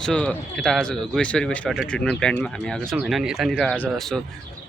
So यता आज गोएश्वरी West water treatment प्लान्टमा हामी आएको छौँ होइन। अनि यतानिर आज सो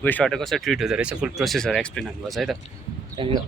वेस्ट वाटर कसरी ट्रिट हुँदो रहेछ फुल प्रोसेसहरू एक्सप्लेन हुनुभएको छ है त। त्यहाँनिर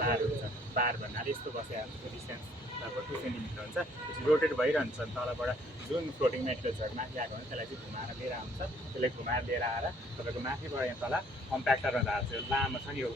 बार हुन्छ। बार भन्नाले यस्तो बसेको हुन्छ, डिस्टेन्स लगभग 2 सेन्टिमिटर हुन्छ। त्यसपछि रोटेट भइरहन्छ तलबाट जुन फ्लोटिङ मेटेरियल्सहरू माथि आएको हुन्छ त्यसलाई चाहिँ घुमाएर लिएर आउँछ। त्यसले घुमाएर लिएर आएर तपाईँको माथिबाट यहाँ तल कम्प्याक्टरमा झार्छ। यो लामो छ नि यो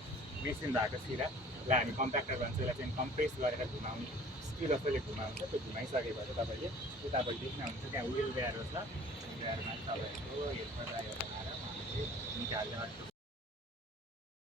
मेसिन भएको सिरा, यसलाई हामी कम्प्याक्टर भन्छ। यसलाई चाहिँ कम्प्रेस गरेर घुमाउने स्किल जसले घुमाउँछ। त्यो घुमाइसकेपछि तपाईँले उतापट्टि देख्नुहुन्छ त्यहाँ विल ब्यारो छ। विल ब्यारोमा तपाईँको हेडबाट घुमाएर उहाँले निकालेर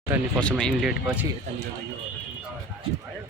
यतानिर फर्स्टमा इनलेट पछि यतानिर यो भयो।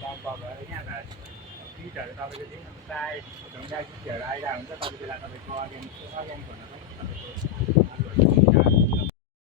पम्प भएर यहाँ फिटहरू तपाईँले देख्नु प्रायः ढुङ्गा गीतहरू आइरहेको हुन्छ। कति बेला तपाईँको अर्ग्यानिक हुन पनि तपाईँको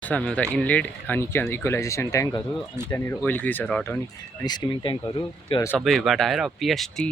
सो हामी उता इनलेट अनि के भन्छ इक्वलाइजेसन ट्याङ्कहरू अनि त्यहाँनिर ओइल ग्रिजहरू हटाउने अनि स्किमिङ ट्याङ्कहरू त्योहरू सबैबाट आएर पिएसटी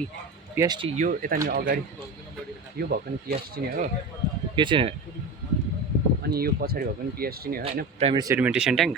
यो यतानिर अगाडि यो भएको पनि पिएसटी नै हो। यो चाहिँ अनि यो पछाडि भएको पनि पिएसटी नै हो होइन, प्राइमेरी सेडिमेन्टेसन ट्याङ्क।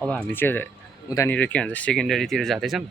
अब हामी चाहिँ उतानिर के भन्छ सेकेन्डरीतिर जाँदैछौँ।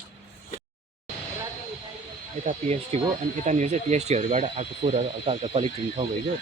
यता पिएसटी हो अनि यतानिर चाहिँ पिएसटीहरूबाट आएको फोहोरहरू हल्का हल्का कलेक्ट हुने ठाउँ भइगयो।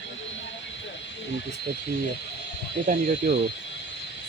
अनि त्यसपछि यतानिर त्यो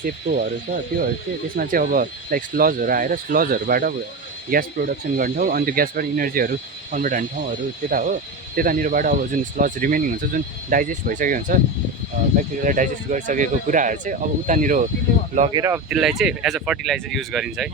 सेप्टोहरू छ त्योहरू चाहिँ त्यसमा चाहिँ अब लाइक स्लजहरू आएर स्लजहरूबाट ग्यास प्रोडक्सन गर्ने ठाउँ अनि त्यो ग्यासबाट इनर्जीहरू कन्भर्ट हुने ठाउँहरू त्यता हो। त्यतानिरबाट अब जुन स्लज रिमेनिङ हुन्छ जुन डाइजेस्ट भइसकेको हुन्छ ब्याक्टेरियालाई डाइजेस्ट गरिसकेको कुराहरू चाहिँ अब उतानिर लगेर अब त्यसलाई चाहिँ एज अ फर्टिलाइजर युज गरिन्छ है।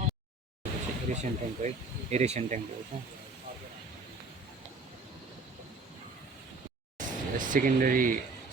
एरेसन ट्याङ्क है, एरेसन ट्याङ्क हो। सेकेन्डरी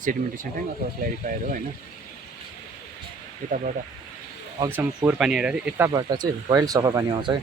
सेडिमेन्टेसन ट्याङ्क अथवा क्ल्यारिफायर हो होइन। यताबाट अघिसम्म फोहोर पानी आइरहेको थियो, यताबाट चाहिँ भयल सफा पानी आउँछ है।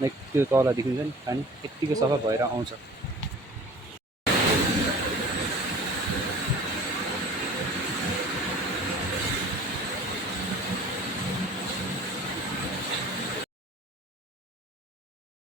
लाइक त्यो तल देखिन्छ नि पानी यत्तिकै सफा भएर आउँछ।